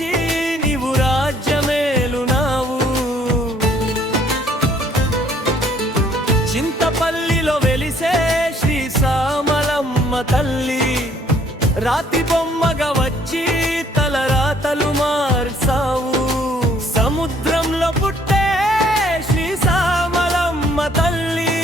వచ్చి నీవు రాజ్యమేలునావు. చింతపల్లిలో వెలిసే శ్రీ సామలమ్మ తల్లి, రాతి బొమ్మగా వచ్చి తలరాతలు మార్చావు. సముద్రంలో పుట్టే శ్రీ సామలమ్మ తల్లి,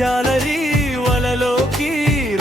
జాలరి వలలోకి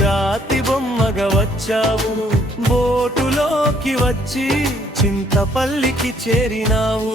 రాతి బొమ్మగా వచ్చావు. బోటులోకి వచ్చి చింతపల్లికి చేరినావు.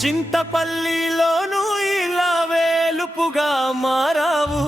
చింతపల్లిలోను ఇలా వేలుపుగా మారావు.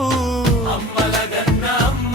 అమ్మలగన్న అమ్మ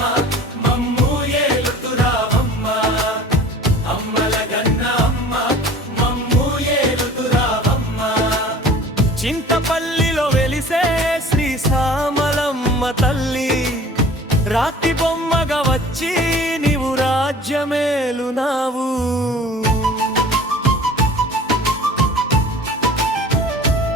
మమ్ము ఏలుతురావమ్మ, అమ్మలగన్న అమ్మ మమ్ము ఏలుతురావమ్మ. చింతపల్లిలో వెలిసే శ్రీ సామలమ్మ తల్లి, రాతి బొమ్మగా వచ్చి నీవు రాజ్యమేలునావు.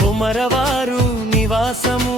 కుమరవారు నివాసము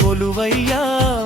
కొలువయ్యా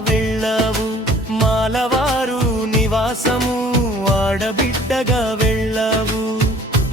వెళ్ళావు. మాలవారు నివాసము ఆడబిడ్డగా వెళ్ళావు.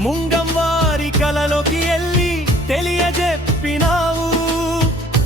ముంగం వారి కలలోకి వెళ్ళి తెలియజెప్పినావు.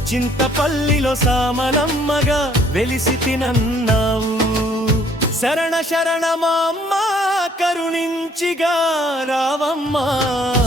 చింతపల్లిలో సామలమ్మగా వెలిసి తినన్నావు. శరణ శరణమా అమ్మ కరుణించిగా రావమ్మా,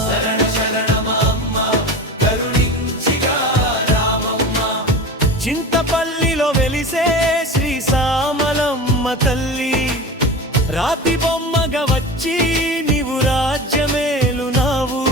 శరణ శరణమా అమ్మ కరుణించిగా రావమ్మా. చింతపల్లిలో వెలిసే శ్రీ సామలమ్మ తల్లి, రాతి బొమ్మగా వచ్చి నీవు రాజ్యమేలునావు.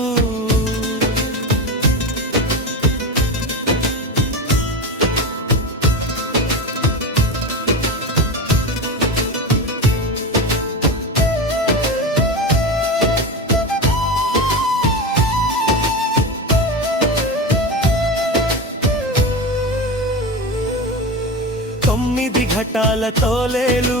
తొమ్మిది ఘటాల తోలేలు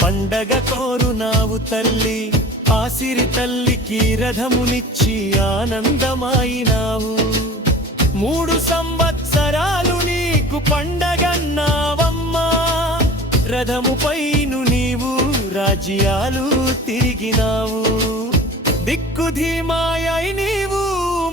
పండగ కోరునావు తల్లి. ఆసిరి తల్లికి రథమునిచ్చి ఆనందమాయినావు. 3 సంవత్సరాలు నీకు పండగన్నావమ్మా. రథముపైను నీవు రాజ్యాలు తిరిగినావు. దిక్కుధీమాయై నీవు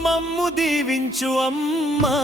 మమ్ము దీవించు అమ్మా,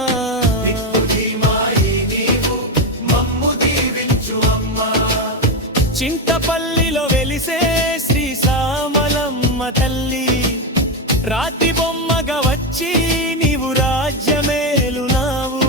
చింతపల్లిలో వెలిసే శ్రీ సామలమ్మ తల్లి, రాతి బొమ్మగా వచ్చి నీవు రాజ్యమేలునావు.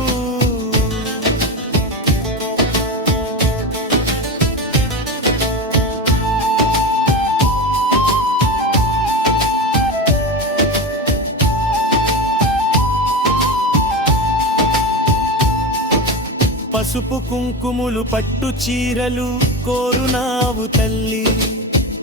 పసుపు కుంకుములు పట్టు చీరలు కోరునావు తల్లి.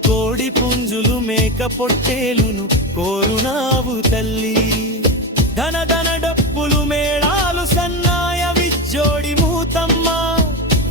కోడి పుంజులు మేక పొట్టేలును కోరునావు తల్లి. ధన ధన డప్పులు మేళాలు సన్నాయ విజ్జోడి మూతమ్మ.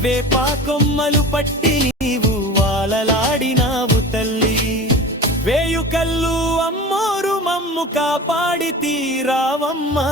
వేపా కొమ్మలు పట్టి నీవు వాలలాడినావు తల్లి. వేయు కళ్ళు అమ్మోరు మమ్ము కాపాడి తీరావమ్మా,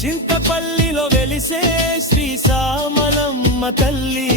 చింతపల్లిలో వెలిసే శ్రీ సామలమ్మ తల్లి,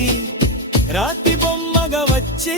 రాతి బొమ్మగా వచ్చి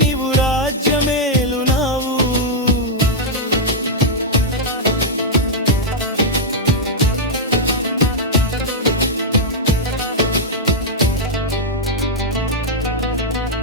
నీవు రాజ్యమేలునావు.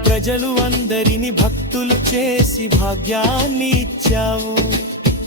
ప్రజలు అందరిని భక్తులు చేసి భాగ్యాన్ని ఇచ్చావు.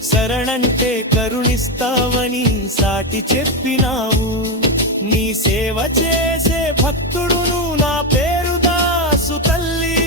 శరణంటే కరుణిస్తావని సాటి చెప్పినావు. నీ సేవ చేసే భక్తుడును నా పేరు దాసు తల్లి.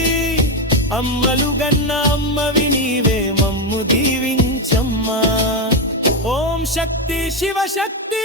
అమ్మలు గన్న అమ్మవి నీవే మమ్ము దీవించమ్మా. ఓం శక్తి శివ శక్తి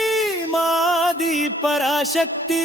మాది పరాశక్తి,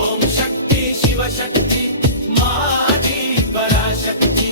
ఓం శక్తి శివ శక్తి మాది పరాశక్తి.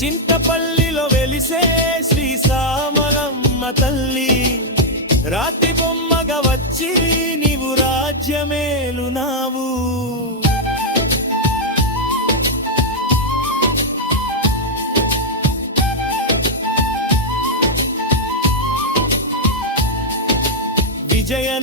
చింతపల్లిలో వెలిసే శ్రీ సామలమ్మ తల్లి, రాతి బొమ్మగా వచ్చి నీవు రాజ్యమేలునావు.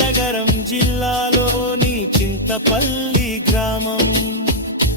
విజయనగరం జిల్లాలోని చింతపల్లి గ్రామం.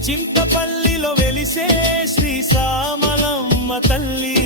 చింతపల్లిలో వెలిసే శ్రీ సామలమ్మ తల్లి,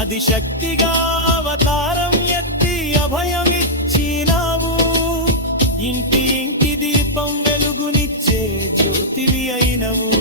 అది శక్తిగా అవతారం ఎత్తి అభయమిచ్చినావు. ఇంటి ఇంటి దీపం వెలుగునిచ్చే జ్యోతివి అయినవు.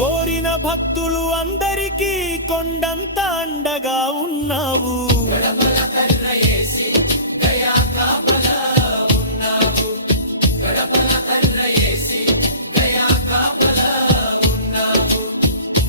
కోరిన భక్తులు అందరికీ కొండంత అండగా ఉన్నావు.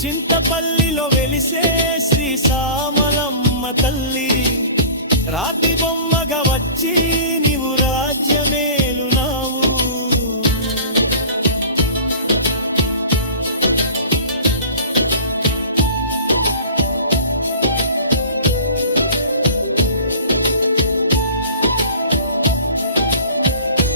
చింతపల్లిలో వెలిసే శ్రీ సామలమ్మ తల్లి, రాత్రి